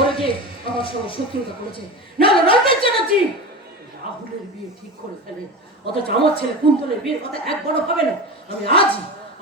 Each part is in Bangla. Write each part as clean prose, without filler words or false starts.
ঘরে গিয়ে আমার সঙ্গে শত্রুতা করেছে। না না রণবীর চ্যাটার্জি রাহুলের বিয়ে ঠিক করে ফেলে, অথচ আমার ছেলে কুন্তলের বিয়ের কথা একবারও ভাবে না।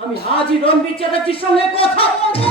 আমি আজই রণবীর চ্যাটার্জির সঙ্গে কথা বলবো।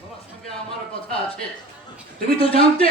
তোমার সঙ্গে আমার কথা আছে। তুমি তো জানতে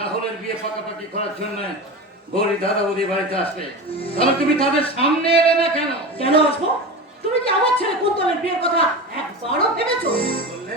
রাহুলের বিয়ে পাকাপাকি করার জন্য গৌরী দাদা বৌদি বাড়িতে আসবে, তাহলে তুমি তাদের সামনে এলে না কেন? কেন আসবো? তুমি কি আমার ছেলে কুন্তলের বিয়ের কথা একবারও ভেবেছো? বললে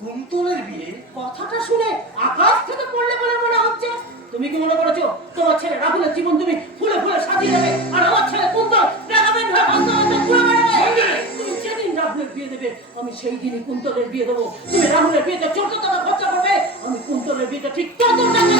কুন্তলের বিয়ে? কথাটা শুনে আকাশ থেকে পড়লে বলে মনে হচ্ছে। তুমি কি মনে করেছো তোমার ছেলে রাহুলের জীবন তুমি ফুলে ফুলে সাজিয়ে দেবে, আর আমার ছেলে কুন্তল দেখাবেন হয়ে ভাঙতে ঘুরে বেড়াবে? তুমি যেদিন রাহুলের বিয়ে দেবে আমি সেই দিনই কুন্তলের বিয়ে দেবো। তুমি রাহুলের বিয়েতে 14 টাকা খরচা করবে, আমি কুন্তলের বিয়েতে ঠিক 14 টাকা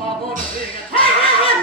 পাগল হয়ে গেছে। হ্যাঁ,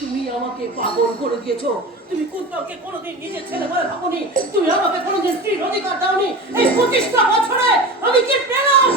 তুমি আমাকে পাগল করে দিয়েছো। তুমি কুন্তলকে কোনোদিন নিজের ছেলে বলে ভাবনি, তুমি আমাকে কোনোদিন স্ত্রীর অধিকার দাওনি। এই 25টা বছরে আমি কি পেলাম?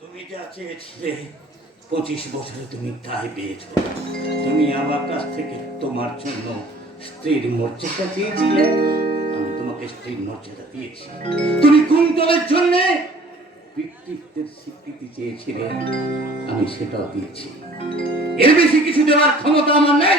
তুমি যা চেয়েছিলে 25 বছরে তুমি তাই পেয়েছো। তুমি আমার কাছ থেকে তোমার জন্য স্ত্রীর মর্যাদা চেয়েছিলে, আমি তোমাকে স্ত্রীর মর্যাদা দিয়েছি। তুমি কুন্তলের জন্য ব্যক্তিত্বের স্বীকৃতি চেয়েছিলে, আমি সেটাও দিয়েছি। এর বেশি কিছু দেওয়ার ক্ষমতা আমার নেই।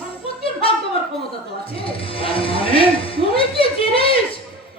সম্পত্তির ভাগ দেওয়ার ক্ষমতা তো আছে। তার মানে তুমি কি জিনিস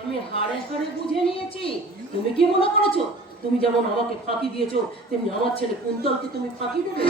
আমি হাড়ে হাড়ে বুঝে নিয়েছি। তুমি কি মনে করেছো তুমি যেমন আমাকে ফাঁকি দিয়েছো তেমনি আমার ছেলে কুন্তলকে তুমি ফাঁকি দেবে?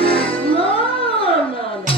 না না না,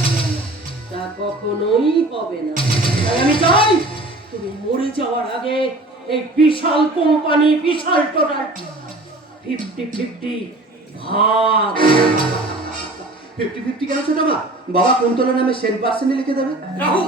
তা কখনোই হবে না। তাই আমি চাই তুমি মরে যাওয়ার আগে এই বিশাল কোম্পানি, বিশাল টোটাল 50-50 ভাগ। 50-50 কেন ছোট মা? বাবা কুন্তলের নামে 10% লিখে দেবে। রাহুল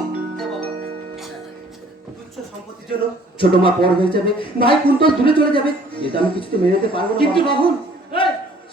তুচ্ছ সম্পত্তির জন্য ছোট মা পর হয়ে যাবে, ভাই কুন্তল দূরে চলে যাবে, এটা আমি কিছুতে মেনে নিতে পারবো না। কিন্তু রাহুল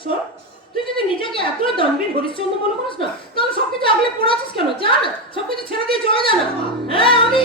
শোন, তুই যদি নিজেকে এত দানবীর হরিশ্চন্দ্র মনে করিস না, তাহলে সবকিছু আগলে পড়ে আছিস কেন? যা না, সবকিছু ছেড়ে দিয়ে চলে যা না। হ্যাঁ আমি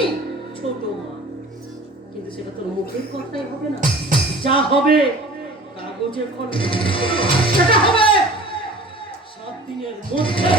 ছোট মা, কিন্তু সেটা তোর মুখের কথাই হবে না, যা হবে কাগজের কলমে সেটা হবে 7 দিনের মধ্যে।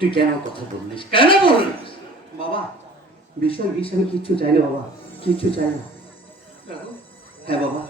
তুই কেন কথা বললিস? কেন বললিস? বাবা বিষয় আমি কিচ্ছু চাই না বাবা, কিচ্ছু চাই না। হ্যাঁ বাবা,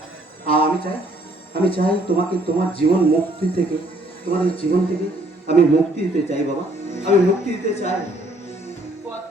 আমি চাই তোমাকে তোমার জীবন মুক্তি থেকে, তোমার এই জীবন থেকে আমি মুক্তি দিতে চাই বাবা, আমি মুক্তি দিতে চাই।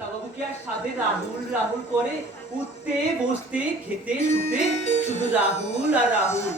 বাবু কি আর সাধে রাহুল রাহুল করে উঠতে বসতে খেতে শুতে শুধু রাহুল আর রাহুল?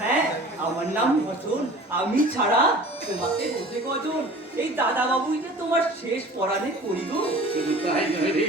হ্যাঁ, আমার নাম ভজন। আমি ছাড়া তোমাকে বোঝে কজন? এই দাদা বাবুই যে তোমার শেষ পরাণে করি গো। শুধু তাই নয় রে,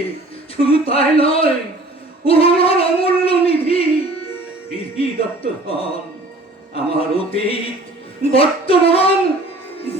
শুধু তাই নয়, ও আমার অমূল্য নিধি, বিধি দপ্তর হন আমার অতীত, বর্তমান,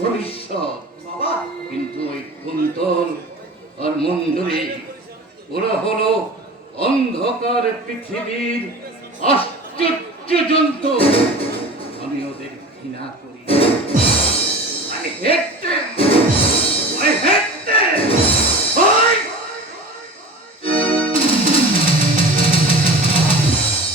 ভবিষ্যৎ। বাবা কিন্তু ওই কুন্তল আর মঞ্জুরি ওরা হলো অন্ধকার পৃথিবীর আশ্চর্য জন্তু। আমি ওদের ঘৃণা করি। I hate them! I hate them!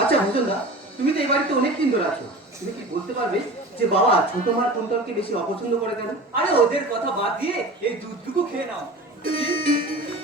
আচ্ছা ভজনদা, তুমি তো এই বাড়িতে অনেকদিন ধরে আছো, তুমি কি বলতে পারবে যে বাবা ছোট মার কুন্তলকে বেশি অপছন্দ করে কেন? আরে ওদের কথা বাদ দিয়ে এই দুধটুকু খেয়ে নাও।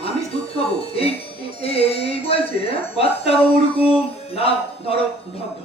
আমি দুধ খাবো এই এই বয়সে? পাত্তা ওরকম না, ধরো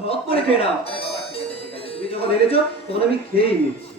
ধক করে খেয়ে নাও। তুমি যখন এনেছো তখন আমি খেয়েই নিচ্ছি।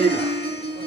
এই না,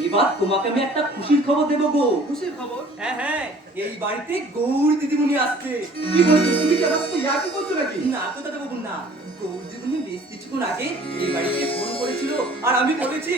এবার তোমাকে আমি একটা খুশির খবর দেবো গো। খুশির খবর? হ্যাঁ হ্যাঁ, এই বাড়িতে গৌর দিদিমণি আসছে। কি বলছো তুমি? কি আসতে ইয়াকি করছো নাকি? না তো দাদা বাবু না, গৌর দিদিমণি বেশ কিছুক্ষণ আগে এই বাড়িতে ফোন করেছিল, আর আমি বলেছি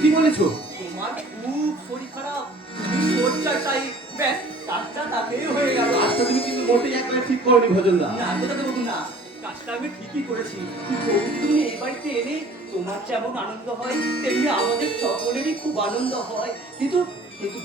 কি বলেছো? তোমার খুব শরীর খারাপ, তুমি শয্যায় চাই, ব্যাস কাজটা তাতেই হয়ে গেল। আজটা তুমি কিন্তু মোটেই একবারে ঠিক করনি ভজনদা। না তো দাদা বাবু না, কাজটা আমি ঠিকই করেছি। গৌর দিদিমণি এই বাড়িতে এলে তোমার যেমন আনন্দ হয় তেমনি আমাদের সকলেরই খুব আনন্দ হয়। কিন্তু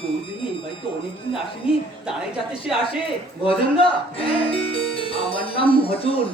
গৌরদিনী এই বাড়িতে অনেকদিন আসেনি, তারাই যাতে সে আসে। ভজনদা? হ্যাঁ, আমার নাম ভজন।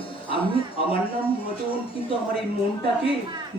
আমার নাম ভজন, কিন্তু আমার এই মনটাকে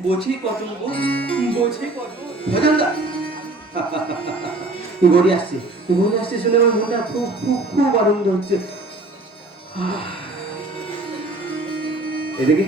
বোঝে কজন গো, বোঝে কজন। ভজনদা গড়ি আসছে শুনে আমার মনটা খুব খুব খুব আনন্দ হচ্ছে। এদিকে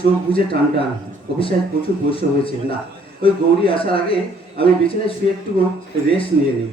চোখ বুঝে টান টান, অফিসে প্রচুর পরিশ্রম হয়েছে, না ওই গৌরী আসার আগে আমি বিছানায় শুয়ে একটু রেস্ট নিয়ে নিই।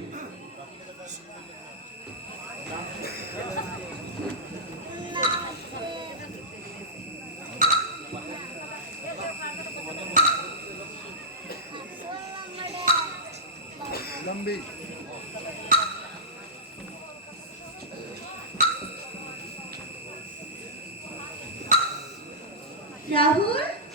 রাহুল,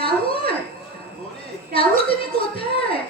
রাহুল, রাহুল, তুমি কোথায়?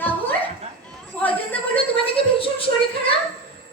রাহুল, অজন্তা বললো তোমার নাকি ভীষণ শরীর খারাপ।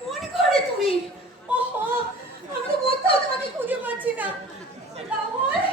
কোন ঘরে তুমি? ওহো, আমি তো কোথাও তোমাকে খুঁজে পাচ্ছি না। রাহুল,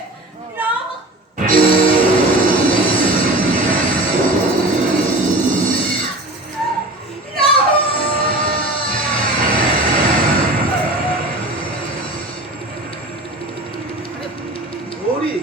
গৌরী,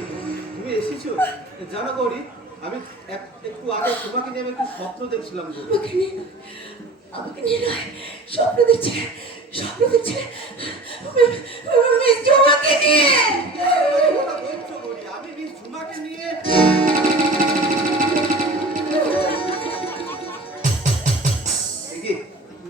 তুমি এসেছো? জানো গৌরী, আমি একটু আগে তোমাকে নিয়ে আমি একটু স্বপ্ন দেখছিলাম গৌরী। আমাকে নিয়ে নয়, আমাকে নিয়ে নয়, স্বপ্ন দেখছে, স্বপ্ন দেখছে মিস জমাকে নিয়ে। আমি মিস ঝুমাকে নিয়ে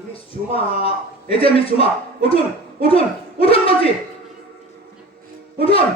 মিস ঝুমা, এই যে মিস ঝুমা, উঠুন উঠুন উঠুন বলছি, উঠুন।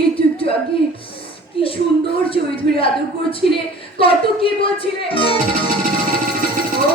এই তো একটু আগে কি সুন্দর ছবি ধরে আদর করছিলে, কত কি বলছিলে। ও,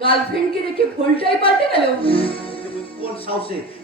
গার্লফ্রেন্ডকে দেখে ভুলটাই পাল্টে গেল।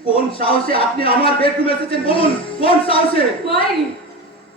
কোন সাহসে আপনি আমার বেডরুমে এসেছেন বলুন, কোন সাহসে? মাই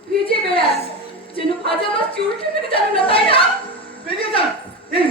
ভিজে বেড়াস, যেন ভাজা মাছ চুলকে থেকে জানো না, তাই না? বেরিয়ে যান এই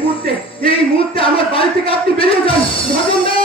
মুহূর্তে আমার বাড়ি থেকে আপনি বেরিয়ে যান। ভজন দা,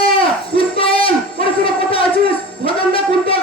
কুন্তল, পড়াশোনা কথা আছিস? ভজন দা, কুন্তল,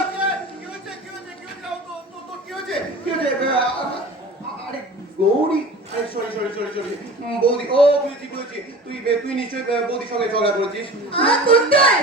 আরে গৌরী, আরে সরি বৌদি, ও বুঝেছি, তুই নিশ্চয়ই বৌদির সঙ্গে ঝগড়া করেছিস। কুন্তল,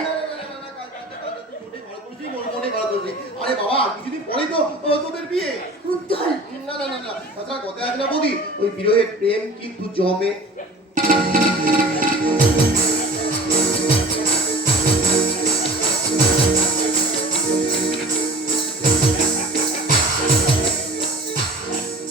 আরে বাবা, কিছুদিন পরেই তো তোদের বিয়ে। কুন্তল, না, তাছাড়া কথা আছে না বৌদি, ওই বিরহের প্রেম কিন্তু জমে।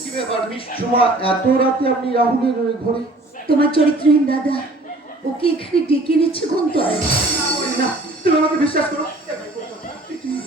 কি ব্যাপার মিস ঝুমা, এত রাতে আপনি রাহুলের ঘরে? তোমার চরিত্রহীন দাদা ওকে এখানে ডেকে এনেছে কুন্তল। না, তুমি আমাকে বিশ্বাস করো,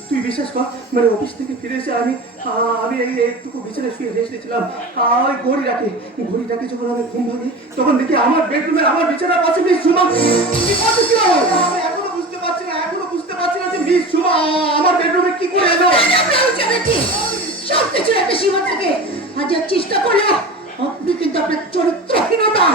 তুই বিশ্বাস কর, মানে অফিস থেকে ফিরে এসে আমি একটু বিছানায় শুয়ে রেস্ট নিয়েছিলাম। ওই ঘড়িটাকে যখন আমি ঘুম ভাঙি, তখন দেখি আমার বেডরুমে আমার বিছানার পাশে মিস ঝুমা। কি করতেছিল? আমি এখনো বুঝতে পারছি না যে মিস ঝুমা আমার বেডরুমে কি করে এলো। সব কিছুর একটা সীমা থাকে, হাজার চেষ্টা করলেও আপনি কিন্তু আপনার চরিত্রহীনতা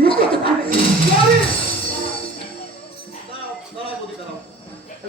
লুকোতে পারবেন।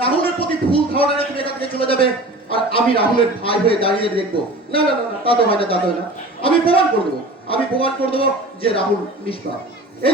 রাহুলের প্রতি ভুল ধারণা তুমি এখান থেকে চলে যাবে আর আমি রাহুলের ভাই হয়ে দাঁড়িয়ে দেখবো? না, তা তো হয় না। আমি প্রমাণ করে দেবো যে রাহুল নিষ্পাপ। এই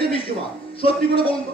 যে মিস ঝুমা, সত্যি করে বলুন তো,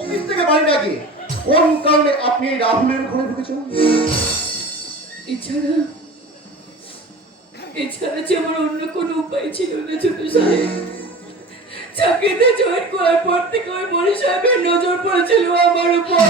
অফিস থেকে বাড়িটা গিয়ে কোন কারণে আপনি রাহুলের ঘরে ঢুকেছেন? এছাড়া যে আমার অন্য কোনো উপায় ছিল না ছোট সাহেব। চাকরিতে জয়েন করার পর থেকে ওই মনি সাহেবের নজর পড়েছিল আমার উপর।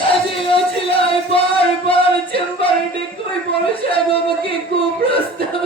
কাজে ছিলাম বারবার চেম্বারে ডেকে ওই বড় সাহেব আমাকে কুপ্রস্তাব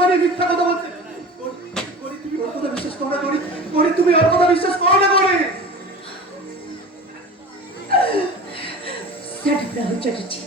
বাড়ি মিথ্যা কথা বলছে। তুমি ওর কথা বিশ্বাস করো না তুমি ওর কথা বিশ্বাস করো না রাহুল চ্যাটার্জি,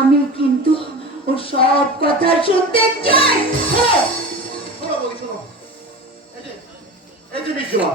আমি কিন্তু ওর সব কথা শুনতে চাই। শোনো, এই যে মিস ঝুমা,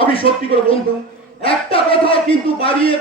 আমি সত্যি করে বলবো, একটা কথা কিন্তু বাড়িয়ে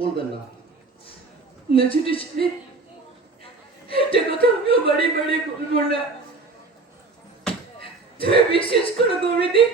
বলবেন না। না ছোট সাহেব, একটা কথা আমিও বাড়িয়ে বলবো না। তুমি বিশ্বাস করো গৌরীদি,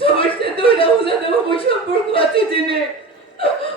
তোমার সাথে ওই রাহুল দাদা বাবু সম্পর্ক আছে জেনে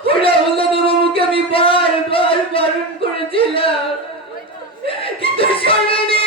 ওই রাহুল দাদা বাবুকে আমি বারবার বারণ করেছিলাম, কিন্তু শোনেনি।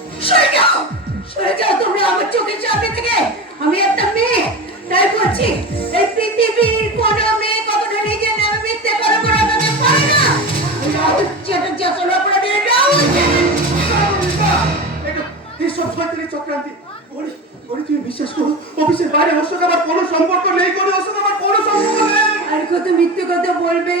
বিশ্বাস করো, অফিসের বাইরে ওর সঙ্গে আমার কোনো সম্পর্ক নেই, ওর সঙ্গে আমার কোনো সম্পর্ক নেই। আর কত মিথ্যে কথা বলবে,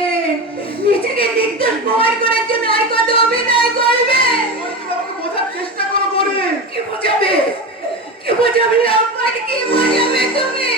নিজেকে নির্দোষ প্রমাণ করার জন্য আর কত অভিনয় করবে। আমাকে বোঝার চেষ্টা করো করে। কি বোঝাবে, কি বোঝাবে আমার, কি বোঝাবে তুমি?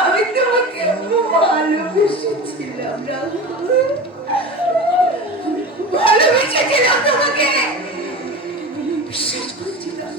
আমি তোমাকে ভালোবেসেছিলাম না, ভালোবেসেছিলাম তোমাকে, বিশ্বাস করেছিলাম।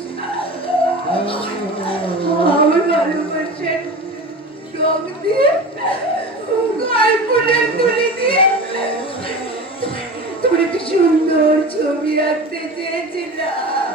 আমার ভালোবাসার রং দিয়ে, গল্পের তুলি দিয়ে তোমার একটা সুন্দর ছবি আঁকতে চেয়েছিলাম।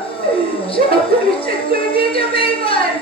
সব তো বিশ্বাস করে দিয়েছো বেইমান,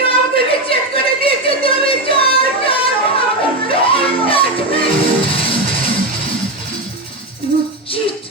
সব তো বিশ্বাস করে দিয়েছো তুমি। চল চল, don't touch me. You cheat,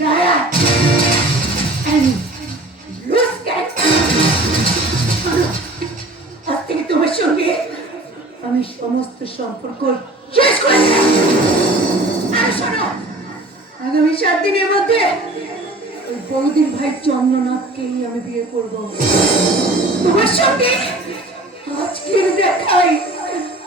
liar, and rascal. আজ থেকে তোমার সঙ্গে আমি সমস্ত সম্পর্ক শেষ করে দিলাম। আর শোনো, আগামী 7 দিনের মধ্যে ওই বৌদির ভাই চন্দ্রনাথকেই আমি বিয়ে করব। তোমার সঙ্গে আজকের দেখাই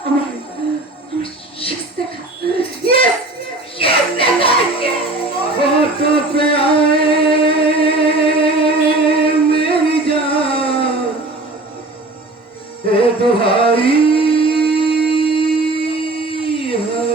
আমার শেষ দেখা। Yes, শেষ দেখা আজকে। फोटो पे आए मेरी जान, ए दुहाई है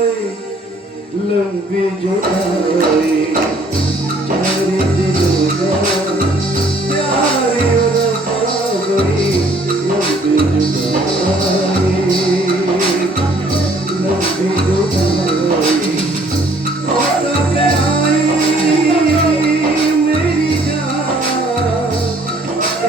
लंबी जुदाई, चारे दिलों का प्यार रफा गई, लंबी जुदाई, लंबी जुदाई। फोटो पे आई मेरी जान,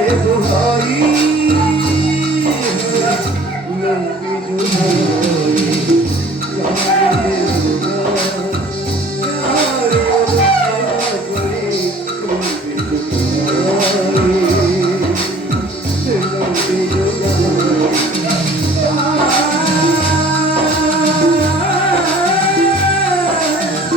ए दुहाई है लंबी जुदाई, चारे दिलों का प्यार रफा गई, लंबी जुदाई, लंबी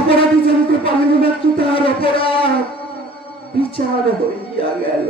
অপরাধী জানতে পারল না কি তার অপরাধ বিচার হইয়া গেল।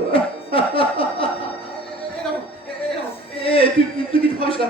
তুই কিছু ভাবিস না,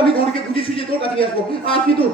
আমি গৌরীকে বুঝে সুঝে তোর কাছে নিয়ে আসবো। আর কিন্তু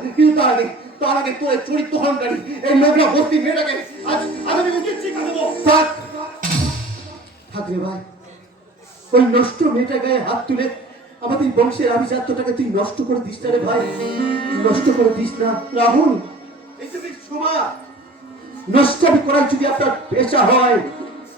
তার আগে তোর চরিত্র হনকারী এই নোংরা বস্তির মেয়েটাকে আজ আমি উচিত শিক্ষা দেবো। থাক রে ভাই, ওই নষ্ট মেয়েটা গায়ে হাত তুলে আমাদের বংশের আভিজাত্যটাকে তুই নষ্ট করে দিস না রে ভাই, নষ্ট করে দিস না। রাহুল, এই তুমি শোভা নষ্ট করার যদি আপনার পেশা হয়,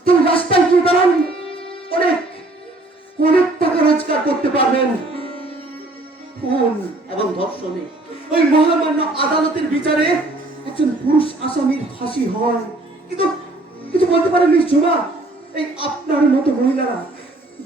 তুমি রাস্তায় গিয়ে দাঁড়ান, অনেক অনেক টাকা রোজগার করতে পারবেন। খুন এবং ধর্ষণে ওই মহামান্য আদালতের বিচারে একজন পুরুষ আসামির ফাঁসি হয়, কিন্তু কিছু বলতে পারেন শোভা, এই আপনার মতো মহিলারা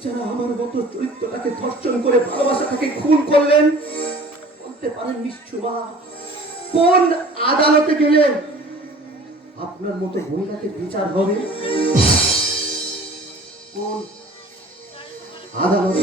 যারা আমার মতো চরিত্রটাকে ধর্ষণ করে ভালোবাসাটাকে খুন করলেন, বলতে পারেন নিশ্চুমা কোন আদালতে গেলে আপনার মতো মহিলাকে বিচার হবে? কোন আদালতে?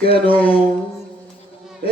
কেন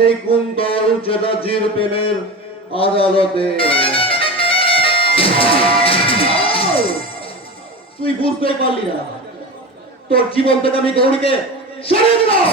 এই কুন্তল চ্যাটার্জির প্রেমের আদালতে? তুই বুঝতেই পারলি না, তোর জীবন থেকে আমি গৌরীকে সরিয়ে দিলাম।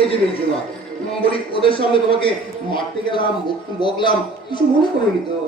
এই যে মিলছুনা বলি, ওদের সামনে তোমাকে মারতে গেলাম, বকলাম, কিছু মনে করিনি তো?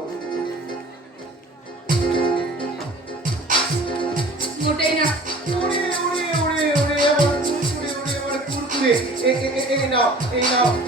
মোটেই না।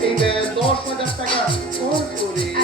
এই 10,000 টাকা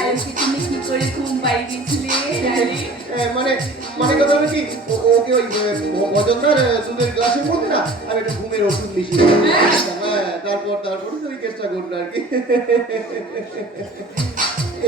আজকে তুমি কি করে ঘুম পাইয়েছিলে? মানে কথা হলো কি, ওকে ওই বজনদার দুধের গ্লাসের মধ্যে না আমি একটা ঘুমের ওষুধ মিশিয়ে তারপর তুমি চেষ্টা করবে আর কি।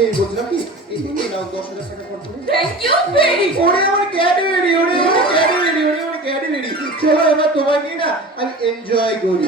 এই বলছিলাম কি, এই নাও 10,000 টাকা খরচ করে। থ্যাংক ইউ ভেরি ওরে আমার ক্যাডবেরি, ওরে আমার ক্যাডবেরি। চলো এবার তোমাকে না আমি এনজয় করি।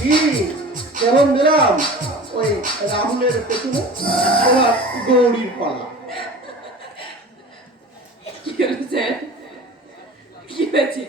কি কেমন দিলাম? ওই রাহুলের পেছনে এবার গৌরীর পালা। কি হলো স্যার? কি হয়েছে?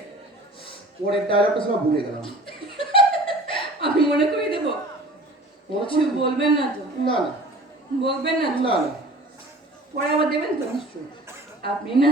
পরের ডায়লগটা সব ভুলে গেলাম। আমি মনে করে দেবো? মনে কিছু পড়ছে? বলবেন না তো? না বলবেন না তো? না না পরে আবার দেবেন তো? আপনি না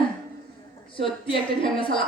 সত্যি একটা ঢ্যাঙ্গা শালা।